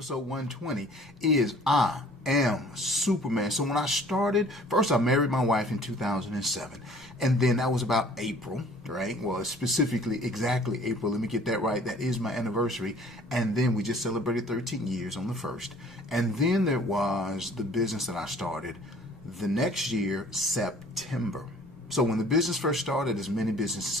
episode 120, is I am Superman. So when I started, first I married my wife in 2007. And then that was about April, right? Well, specifically, exactly April. Let me get that right. That is my anniversary. And then we just celebrated 13 years on the 1st. And then there was the business that I started the next year, September. So when the business first started, as many businesses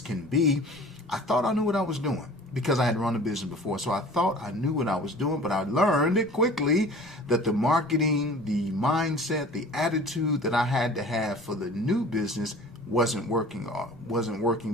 can be, I thought I knew what I was doing because I had run a business before. So I thought I knew what I was doing, but I learned it quickly that the marketing, the mindset, the attitude that I had to have for the new business wasn't working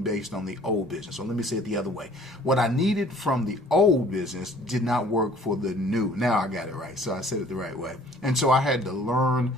based on the old business. So let me say it the other way. What I needed from the old business did not work for the new. Now I got it right. So I said it the right way. And so I had to learn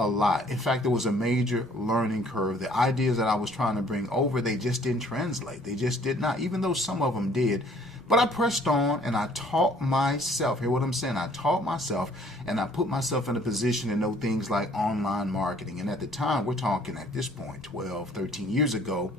a lot. In fact, there was a major learning curve. The ideas that I was trying to bring over, they just didn't translate. They just did not, even though some of them did. But I pressed on and I taught myself. Hear what I'm saying? I taught myself and I put myself in a position to know things like online marketing. And at the time, we're talking at this point, 12, 13 years ago,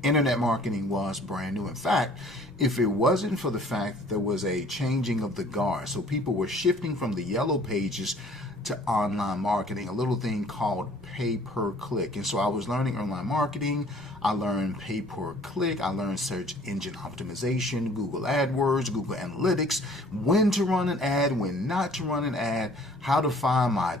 internet marketing was brand new. In fact, if it wasn't for the fact that there was a changing of the guard, so people were shifting from the yellow pages to online marketing, a little thing called pay-per-click. And so I was learning online marketing. I learned pay-per-click. I learned search engine optimization, Google AdWords, Google Analytics, when to run an ad, when not to run an ad, how to find my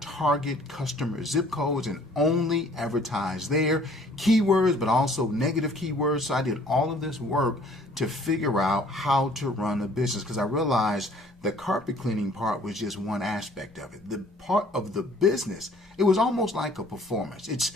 target customer zip codes and only advertise there, keywords, but also negative keywords. So I did all of this work to figure out how to run a business because I realized the carpet cleaning part was just one aspect of it. The part of the business, it was almost like a performance. It's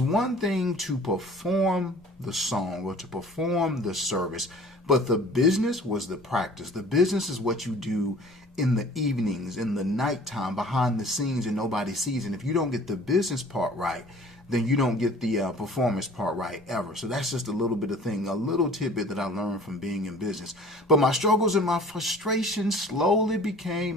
one thing to perform the song or to perform the service, but the business was the practice. The business is what you do in the evenings, in the nighttime, behind the scenes, and nobody sees. And if you don't get the business part right, then you don't get the performance part right ever. So that's just a little bit of thing, a little tidbit that I learned from being in business. But my struggles and my frustrations slowly became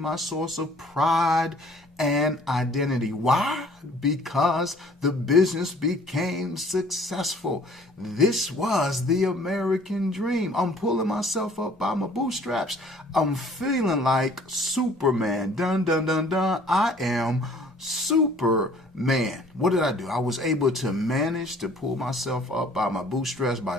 my source of pride and identity. Why? Because the business became successful. This was the American dream. I'm pulling myself up by my bootstraps. I'm feeling like Superman. Dun, dun, dun, dun. I am Superman. What did I do? I was able to manage to pull myself up by my bootstraps by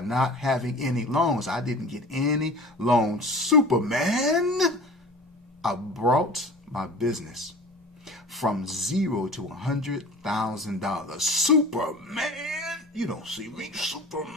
not having any loans. I didn't get any loans. Superman! I brought my business from $0 to $100,000. Superman! You don't see me, Superman!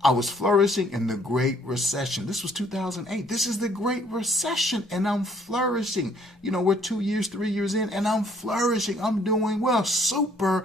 I was flourishing in the Great Recession. This was 2008. This is the Great Recession, and I'm flourishing. You know, we're 2 years, 3 years in, and I'm flourishing. I'm doing well. Superman!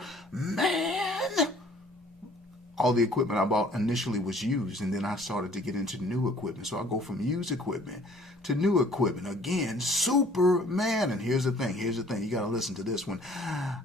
All the equipment I bought initially was used, and then I started to get into new equipment. So I go from used equipment to new equipment. Again, Superman. And here's the thing. You got to listen to this one.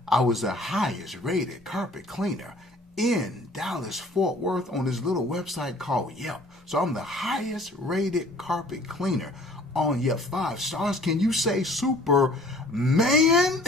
I was the highest rated carpet cleaner in Dallas, Fort Worth on this little website called Yelp. So I'm the highest rated carpet cleaner on Yelp. 5 stars. Can you say Superman?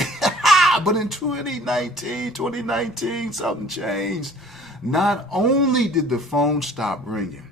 But in 2019, something changed. Not only did the phone stop ringing,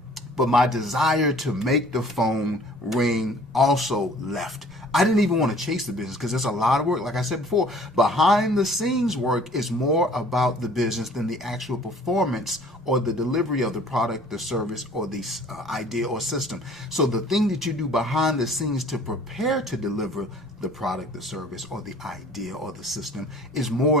but my desire to make the phone ring also left. I didn't even want to chase the business because there's a lot of work. Like I said before, behind the scenes work is more about the business than the actual performance or the delivery of the product, the service, or the idea or system. So the thing that you do behind the scenes to prepare to deliver the product, the service, or the idea or the system is more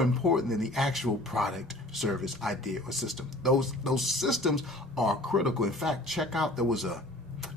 important than the actual product, service, idea, or system. Those systems are critical. In fact, check out,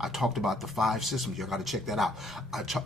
I talked about the 5 systems. You got to check that out.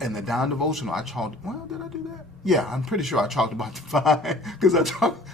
In the Down Devotional, did I do that? Yeah, I'm pretty sure I talked about the 5 because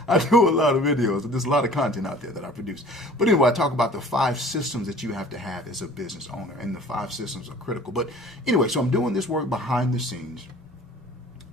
I do a lot of videos. There's a lot of content out there that I produce. But anyway, I talk about the 5 systems that you have to have as a business owner, and the 5 systems are critical. But anyway, so I'm doing this work behind the scenes,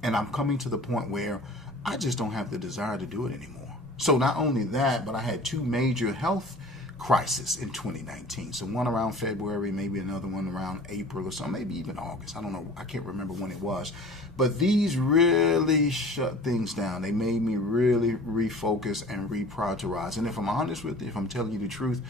and I'm coming to the point where I just don't have the desire to do it anymore. So not only that, but I had 2 major health crisis in 2019. So one around February, maybe another one around April or so, maybe even August. I don't know. I can't remember when it was. But these really shut things down. They made me really refocus and reprioritize. And if I'm honest with you, if I'm telling you the truth,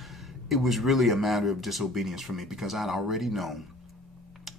it was really a matter of disobedience for me because I'd already known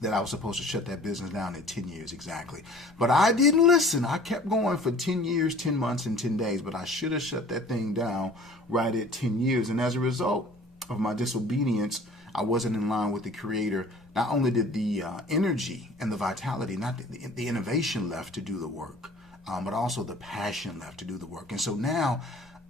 that I was supposed to shut that business down in 10 years exactly. But I didn't listen. I kept going for 10 years, 10 months, and 10 days. But I should have shut that thing down right at 10 years. And as a result of my disobedience, I wasn't in line with the Creator. Not only did the energy and the vitality, not the innovation left to do the work, but also the passion left to do the work. And so now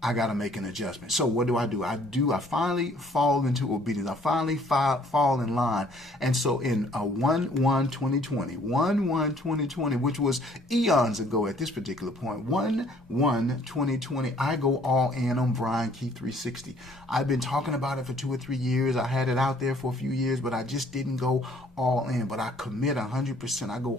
I got to make an adjustment. So what do? I finally fall into obedience. I finally fall in line. And so in 1/1/2020, which was eons ago at this particular point, 1/1/2020, I go all in on Brian Key 360. I've been talking about it for 2 or 3 years. I had it out there for a few years, but I just didn't go all in. But I commit 100%. I go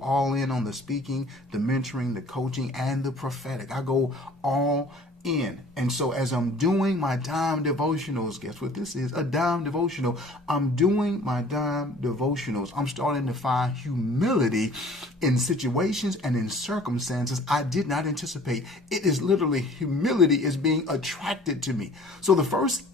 all in on the speaking, the mentoring, the coaching, and the prophetic. I go all in. And so as I'm doing my dime devotionals, guess what this is? A dime devotional. I'm doing my dime devotionals. I'm starting to find humility in situations and in circumstances I did not anticipate. It is literally humility is being attracted to me. So the first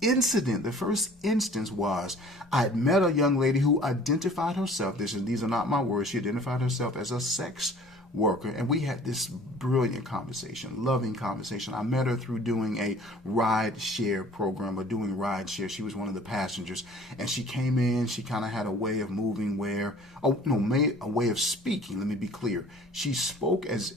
instance was I had met a young lady who identified herself. These are not my words. She identified herself as a sex worker, and we had this brilliant conversation, loving conversation. I met her through doing a ride share program, or doing ride share. She was one of the passengers, and she came in. She kind of had a way of moving a way of speaking. Let me be clear. She spoke as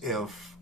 if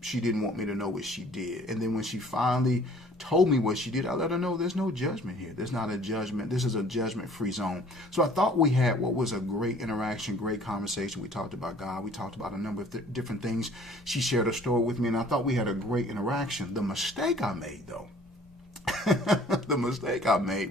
she didn't want me to know what she did, and then when she finally told me what she did, I let her know there's no judgment here. There's not a judgment. This is a judgment-free zone. So I thought we had what was a great interaction, great conversation. We talked about God. We talked about a number of different things. She shared a story with me, and I thought we had a great interaction. The mistake I made, though,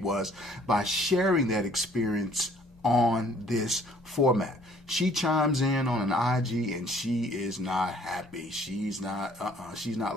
was by sharing that experience on this format. She chimes in on an IG, and she is not happy. She's not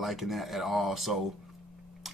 liking that at all. So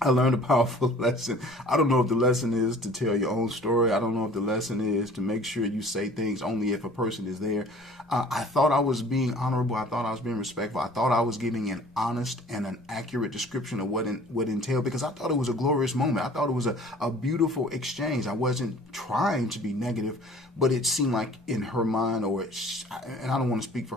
I learned a powerful lesson. I don't know if the lesson is to tell your own story. I don't know if the lesson is to make sure you say things only if a person is there. I thought I was being honorable. I thought I was being respectful. I thought I was giving an honest and an accurate description of what entailed, because I thought it was a glorious moment. I thought it was a beautiful exchange. I wasn't trying to be negative, but it seemed like in her mind, and I don't want to speak for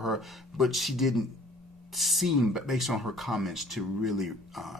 her, but she didn't seem, based on her comments, to really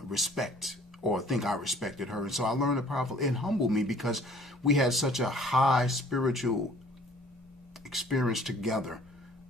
respect or think I respected her. And so I learned a powerful, it humbled me because we had such a high spiritual experience together.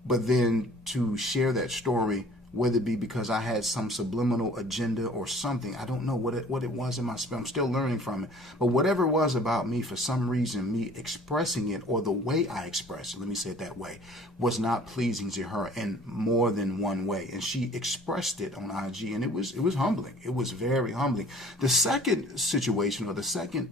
But then to share that story, whether it be because I had some subliminal agenda or something, I don't know what it was in my spirit. I'm still learning from it. But whatever it was about me, for some reason, me expressing it, or the way I expressed it, let me say it that way, was not pleasing to her in more than one way. And she expressed it on IG, and it was humbling. It was very humbling. The second situation, or the second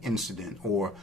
incident or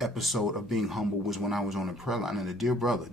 episode of being humble, was when I was on a prayer line, and a dear brother,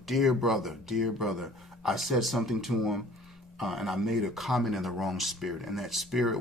I said something to him, and I made a comment in the wrong spirit, and that spirit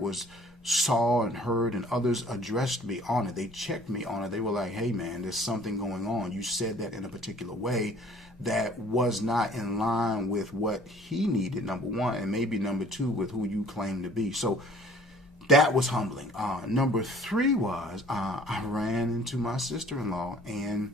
saw and heard, and others addressed me on it. They checked me on it. They were like, hey man, there's something going on. You said that in a particular way that was not in line with what he needed, number one, and maybe number two, with who you claim to be. So that was humbling. Number three was I ran into my sister-in-law, and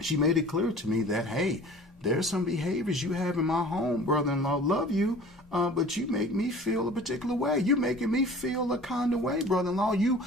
she made it clear to me that, hey, there's some behaviors you have in my home, brother-in-law. Love you, but you make me feel a particular way. You're making me feel a kind of way, brother-in-law. You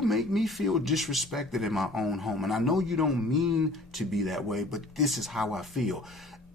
make me feel disrespected in my own home. And I know you don't mean to be that way, but this is how I feel.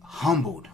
Humbled.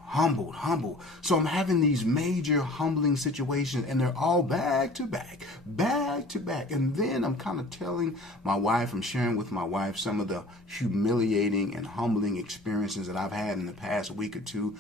So I'm having these major humbling situations, and they're all back to back. And then I'm kind of telling my wife, I'm sharing with my wife some of the humiliating and humbling experiences that I've had in the past week or two.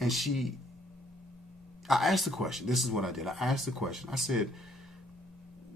And I asked the question. This is what I did. I asked the question. I said,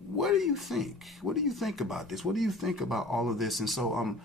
what do you think? What do you think about this? What do you think about all of this? And so I'm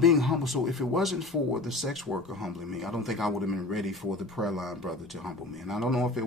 being humble. So if it wasn't for the sex worker humbling me, I don't think I would have been ready for the prayer line brother to humble me. And I don't know if it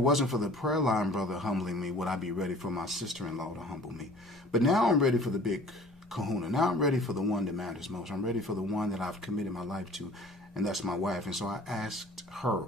wasn't for the prayer line brother humbling me, would I be ready for my sister-in-law to humble me? But now I'm ready for the big kahuna. Now I'm ready for the one that matters most. I'm ready for the one that I've committed my life to, and that's my wife. And so I asked her,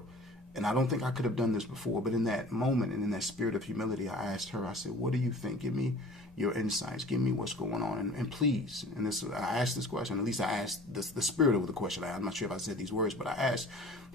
and I don't think I could have done this before, but in that moment and in that spirit of humility, I asked her, I said, what do you think? Give me your insights. Give me what's going on. And please, and this, I asked this question, at least I asked the spirit of the question. I'm not sure if I said these words, but I asked,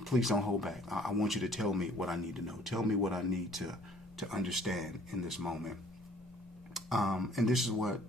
please don't hold back. I want you to tell me what I need to know. Tell me what I need to understand in this moment. And this is what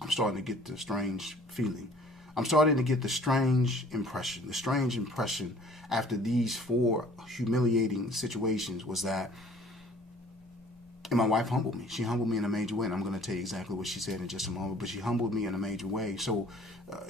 I'm starting to get the strange feeling. I'm starting to get the strange impression. The strange impression after these 4 humiliating situations was that, and my wife humbled me. She humbled me in a major way, and I'm going to tell you exactly what she said in just a moment, but she humbled me in a major way. So,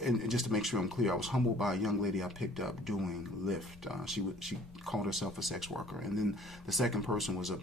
and just to make sure I'm clear, I was humbled by a young lady I picked up doing Lyft. She called herself a sex worker. And then the second person was a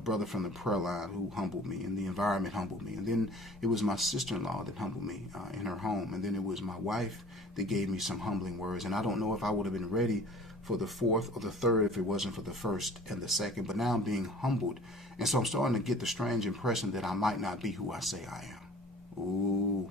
brother from the prayer line who humbled me, and the environment humbled me. And then it was my sister-in-law that humbled me in her home. And then it was my wife that gave me some humbling words. And I don't know if I would have been ready for the fourth or the third if it wasn't for the first and the second. But now I'm being humbled. And so I'm starting to get the strange impression that I might not be who I say I am. Ooh,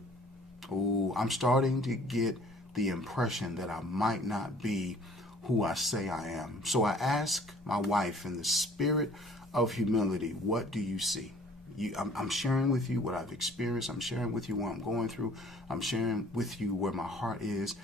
I'm starting to get the impression that I might not be who I say I am. So I ask my wife in the spirit of humility, what do you see? I'm sharing with you what I've experienced. I'm sharing with you what I'm going through. I'm sharing with you where my heart is.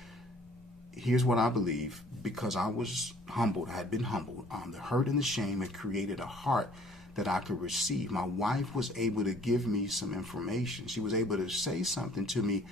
Here's what I believe, because I was humbled. I had been humbled. The hurt and the shame had created a heart that I could receive. My wife was able to give me some information. She was able to say something to me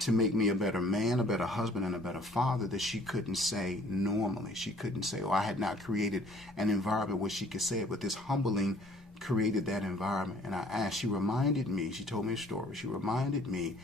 to make me a better man, a better husband, and a better father that she couldn't say normally. She couldn't say, I had not created an environment where she could say it, but this humbling created that environment. And I asked, she reminded me, she told me a story. She reminded me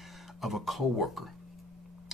of a coworker.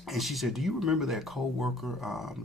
And she said, do you remember that coworker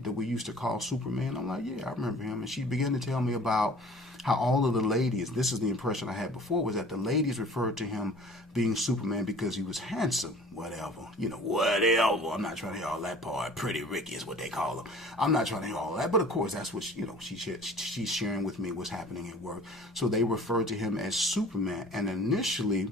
that we used to call Superman? I'm like, yeah, I remember him. And she began to tell me about how all of the ladies, this is the impression I had before, was that the ladies referred to him being Superman because he was handsome, whatever. Whatever. I'm not trying to hear all that part. Pretty Ricky is what they call him. I'm not trying to hear all that. But of course, that's what, she's sharing with me what's happening at work. So they referred to him as Superman. And initially,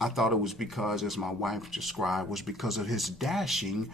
I thought it was because, as my wife described, was because of his dashing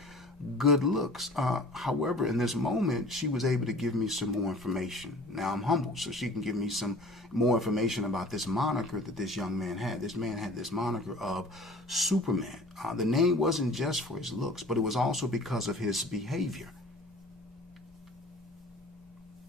good looks. However, in this moment, she was able to give me some more information. Now I'm humbled, so she can give me some more information about this moniker that this young man had. This man had this moniker of Superman. The name wasn't just for his looks, but it was also because of his behavior.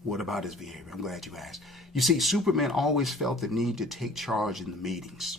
What about his behavior? I'm glad you asked. You see, Superman always felt the need to take charge in the meetings.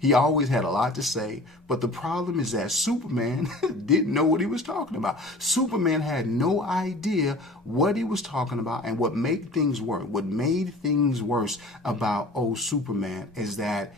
He always had a lot to say, but the problem is that Superman didn't know what he was talking about. Superman had no idea what he was talking about, and what made things worse about old Superman is that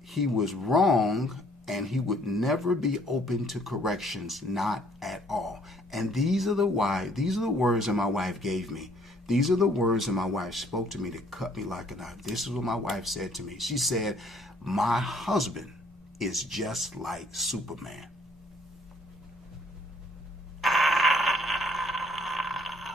he was wrong, and he would never be open to corrections, not at all. And these are the words that my wife gave me. These are the words that my wife spoke to me that cut me like a knife. This is what my wife said to me. She said, my husband is just like Superman.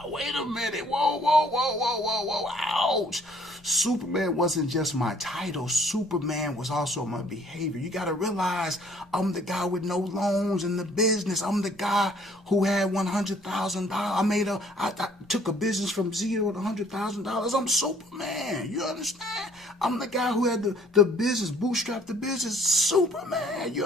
Wait a minute. Whoa. Ouch. Superman wasn't just my title. Superman was also my behavior. You got to realize I'm the guy with no loans in the business. I'm the guy who had $100,000. I took a business from zero to $100,000. I'm Superman. You understand? I'm the guy who had the business, bootstrapped the business. Superman. You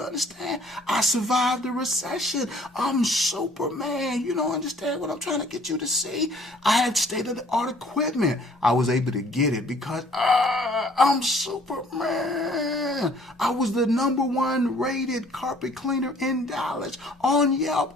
understand? I survived the recession. I'm Superman. You don't understand what I'm trying to get you to see? I had state-of-the-art equipment. I was able to get it because I'm Superman. I was the #1 rated carpet cleaner in Dallas on Yelp.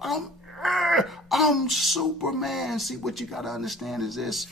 I'm Superman. See, what you got to understand is this.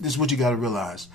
This is what you got to realize.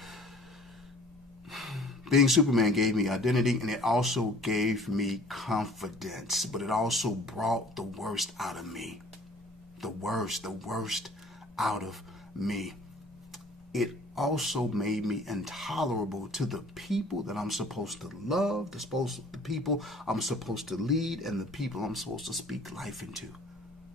Being Superman gave me identity, and it also gave me confidence, but it also brought the worst out of me. The worst out of me. It also made me intolerable to the people that I'm supposed to love, the people I'm supposed to lead, and the people I'm supposed to speak life into.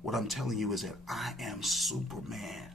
What I'm telling you is that I am Superman,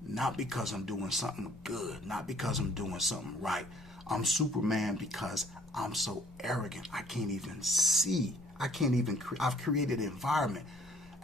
not because I'm doing something good, not because I'm doing something right. I'm Superman because I'm so arrogant. I can't even see. I've created an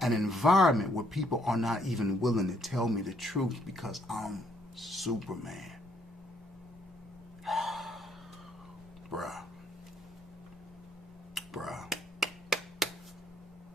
environment where people are not even willing to tell me the truth because I'm Superman. Bruh. Bruh.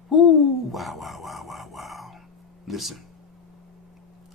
Woo. Wow, wow, wow, wow, wow. Listen,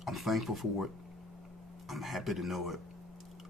I'm thankful for it. I'm happy to know it.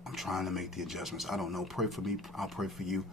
I'm trying to make the adjustments. I don't know. Pray for me. I'll pray for you.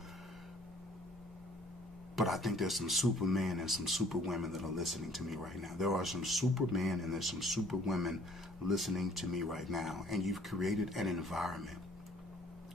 But I think there's some supermen and some superwomen that are listening to me right now. There are some supermen and there's some superwomen listening to me right now. And you've created an environment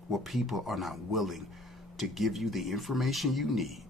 where people are not willing to give you the information you need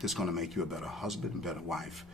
that's going to make you a better husband, better wife,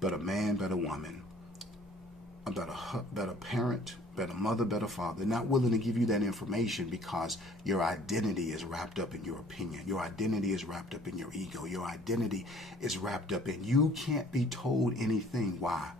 better man, better woman, a better parent, better mother, better father. They're not willing to give you that information because your identity is wrapped up in your opinion. Your identity is wrapped up in your ego. Your identity is wrapped up in you can't be told anything. Why?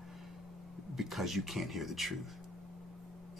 Because you can't hear the truth.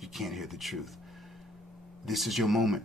You can't hear the truth. This is your moment.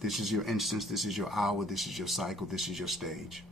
This is your instance. This is your hour. This is your cycle. This is your stage.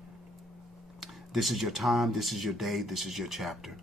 This is your time. This is your day. This is your chapter.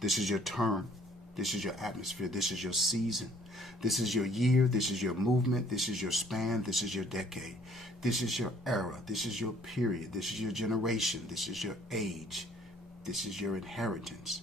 This is your turn. This is your atmosphere. This is your season. This is your year. This is your movement. This is your span. This is your decade. This is your era. This is your period. This is your generation. This is your age. This is your inheritance.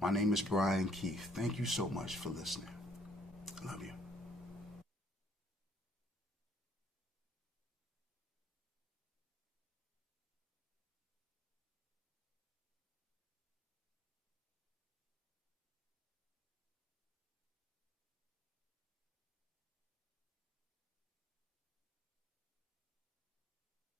My name is Brian Keith. Thank you so much for listening. I love you.